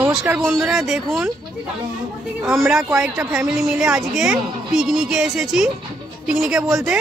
নমস্কার বন্ধুরা, দেখুন আমরা কয়েকটা ফ্যামিলি মিলে আজকে পিকনিকে এসেছি। পিকনিকে বলতে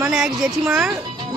মানে এক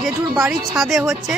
জেঠুর বাড়ির ছাদে হচ্ছে।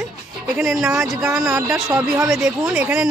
এখানে নাচ গান আড্ডা সবই হবে। দেখুন এখানে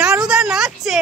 নারুদা নাচছে।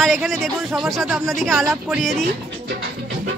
আর এখানে দেখুন সবার সাথে আপনাদেরকে আলাপ করিয়ে দিই।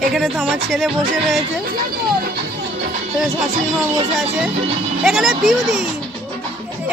এখানে তো আমার ছেলে বসে রয়েছে, শাশুড়ি মা বসে আছে। এখানে বিউদি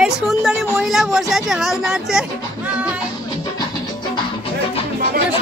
এই সুন্দরী মহিলা বসে আছে, হাল নাড়ছে।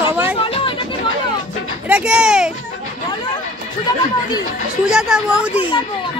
সবাই এটাকে সুজাতা বৌদি,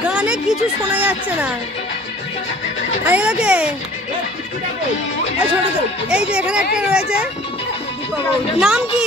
গানে কিছু শোনা যাচ্ছে না। আর এটাকে এই যে এখানে একটা রয়েছে, নাম কি?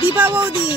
দীপা বৌদি।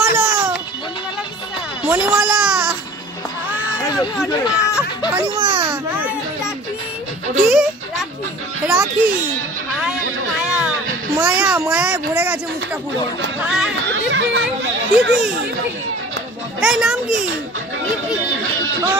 বলো মণিমালা, মণিমা কি? রাখি, মায়া। মায়ায় ভরে গেছে মুখটা পুরো। দিদি, এই নাম কি? ও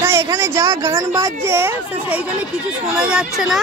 তাই এখানে যা গান বাজছে সেই জন্য কিছু শোনা যাচ্ছে না।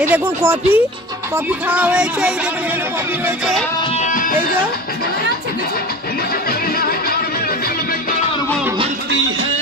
এই দেখুন কফি খাওয়া হয়েছে। এই দেখুন এখানে কফি রয়েছে। এই যে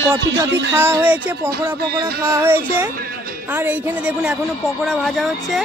কফি খাওয়া হয়েছে, পকোড়া খাওয়া হয়েছে। আর এইখানে দেখুন এখনো পকোড়া ভাজা হচ্ছে।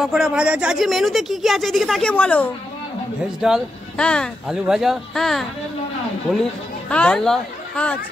পকোড়া ভাজা হচ্ছে। আজকে মেনুতে কি কি আছে এদিকে তাকিয়ে বলো। ভেজ ডাল, হ্যাঁ, আলু ভাজা, হ্যাঁ, পনির, ডালনা, আচ্ছা,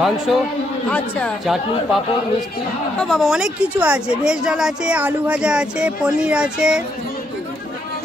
মাংস, আচ্ছা, চাটনি, পাঁপড়, মিষ্টি। ও বাবা, অনেক কিছু আছে। ভেজ ডাল আছে, আলু ভাজা আছে, পনির আছে,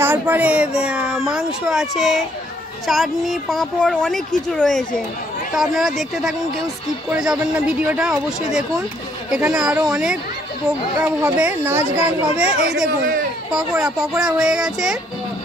তারপরে মাংস আছে, চাটনি, পাঁপড়, অনেক কিছু রয়েছে। তো আপনারা দেখতে থাকুন, কেউ স্কিপ করে যাবেন না ভিডিওটা, অবশ্যই দেখুন। এখানে আরও অনেক প্রোগ্রাম হবে, নাচ গান হবে। এই দেখুন পকোড়া হয়ে গেছে,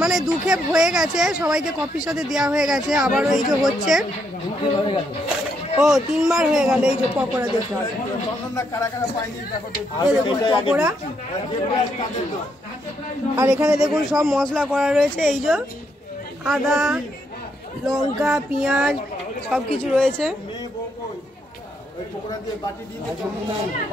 মানে দুখেপ হয়ে গেছে, সবাইকে কফির সাথে দেওয়া হয়ে গেছে। আবারও এই যে হচ্ছে, ও 3 বার হয়ে গেল। এই যে পকোড়া দেখুন, এই দেখুন পকোড়া। আর এখানে দেখুন সব মশলা করা রয়েছে। এই যে আদা, লঙ্কা, পেঁয়াজ সব কিছু রয়েছে।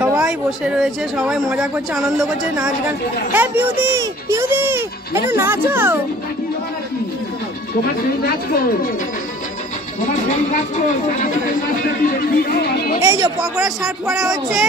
সবাই বসে রয়েছে, সবাই মজা করছে, আনন্দ করছে, নাচ গান। পিউদি একটু নাচো। এই যে পকোড়া সার্ভ করা হচ্ছে।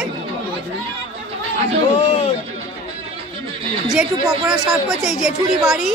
জেঠু পকোড়া সার্ভ করছে, এই জেঠুরি বাড়ি।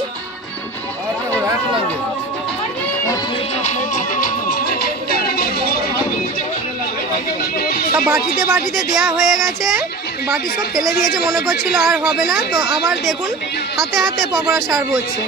সব বাটিতে দেয়া হয়ে গেছে। বাটি সব ফেলে দিয়েছে, মনে করছিল আর হবে না। তো আবার দেখুন হাতে পকোড়া সার্ভ হচ্ছে।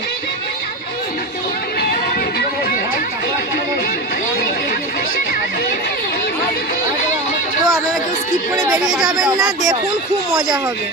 তো আপনারা কেউ স্কিপ করে বেরিয়ে যাবেন না, দেখুন খুব মজা হবে।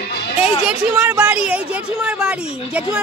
এই জেঠিমার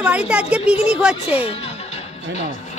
বাড়িতে আজকে পিকনিক হচ্ছে।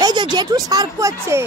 এই যে জেঠু সার্ভ করছে।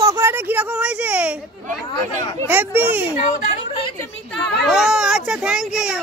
পকোড়াটা কিরকম হয়েছে? হেভি। ও আচ্ছা, থ্যাংক ইউ।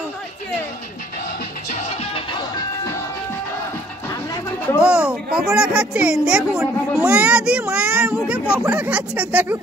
ও পকোড়া খাচ্ছেন, দেখুন মায়ার মুখে পকোড়া খাচ্ছে, দেখুন।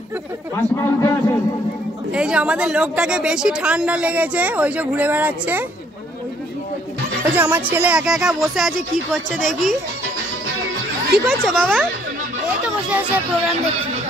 এই যে আমাদের লোকটাকে বেশি ঠান্ডা লেগেছে, ওই যে ঘুরে বেড়াচ্ছে। ওই যে আমার ছেলে একা বসে আছে, কি করছে দেখি। কি করছে বাবা?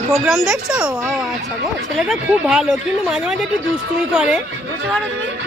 প্রোগ্রাম দেখছো? ও আচ্ছা গো, ছেলেটা খুব ভালো, কিন্তু মাঝে মাঝে একটু দুষ্টুমি করে।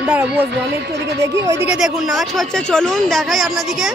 দাঁড়া বসবো, আমি একটু ওদিকে দেখি। ওইদিকে দেখুন নাচ হচ্ছে, চলুন দেখাই আপনাদিকে।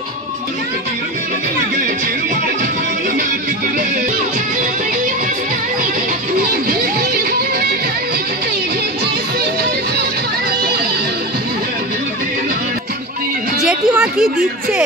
জেঠিমা কি দিচ্ছে?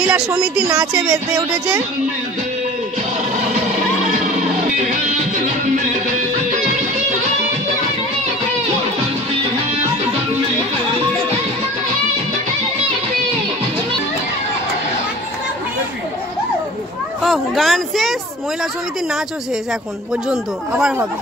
মহিলা সমিতি নাচে বেঁধে উঠেছে। গান শেষ, মহিলা সমিতির নাচও শেষ এখন পর্যন্ত, আবার হবে।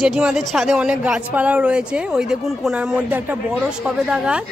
জেঠিমাদের ছাদে অনেক গাছপালাও রয়েছে। ওই দেখুন কোনার মধ্যে একটা বড় সবেদা গাছ,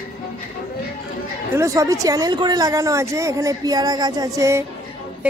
এগুলো সবই চ্যানেল করে লাগানো আছে। এখানে পেয়ারা গাছ আছে,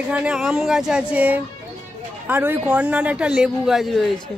এখানে আম গাছ আছে, আর ওই কর্নারে একটা লেবু গাছ রয়েছে।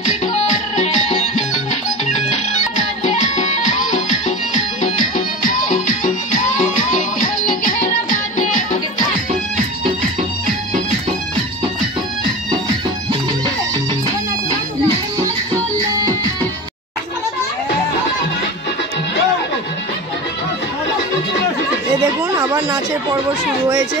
দেখুন আবার নাচের পর্ব শুরু হয়েছে।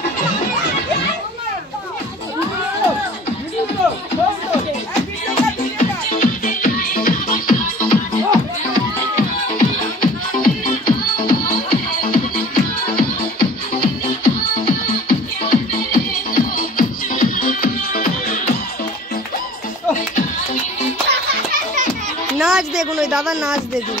নাচ দেখুন, ওই দাদা নাচ দেখুন।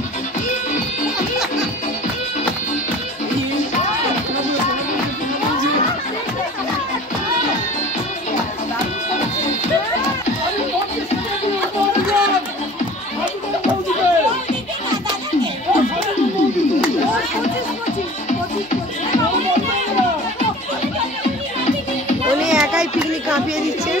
উনি একাই পিকনিক কাঁপিয়ে দিচ্ছেন।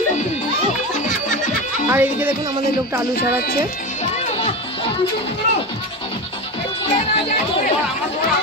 আর এদিকে দেখুন আমাদের লোকটা আলু ছাড়াচ্ছে।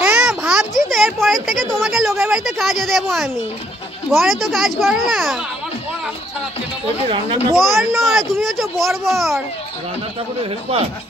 হ্যাঁ ভাবছি তো এরপরের থেকে তোমাকে লোকের বাড়িতে কাজে দেবো আমি, ঘরে তো কাজ করো না। বর নয়, তুমি হচ্ছে বর বর।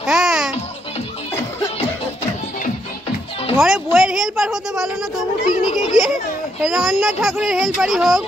হ্যাঁ ঘরে বইয়ের হেল্পার হতে পারলো না, তবু পিকনিকে গিয়ে রান্না ঠাকুরের হেল্পারই হোক।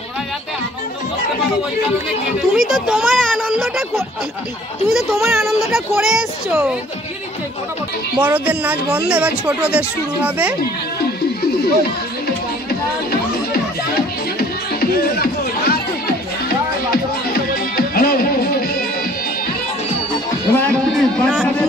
তুমি তো তোমার আনন্দটা করে এসছো। বড়দের নাচ বন্ধ, এবার ছোটদের শুরু হবে।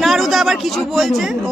নারুদা আবার কিছু বলছে, ও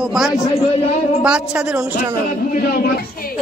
বাচ্চাদের অনুষ্ঠান হবে।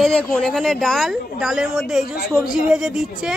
এই দেখুন এখানে ডালের মধ্যে এই যে সবজি ভেজে দিচ্ছে।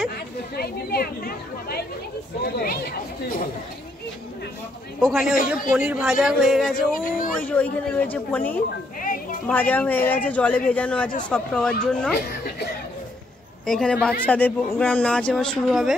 ওখানে ওই যে পনির ভাজা হয়ে গেছে, ওই যে ওইখানে রয়েছে পনির ভাজা হয়ে গেছে, জলে ভেজানো আছে সফট হওয়ার জন্য। এখানে বাচ্চাদের প্রোগ্রাম, নাচ এবার শুরু হবে।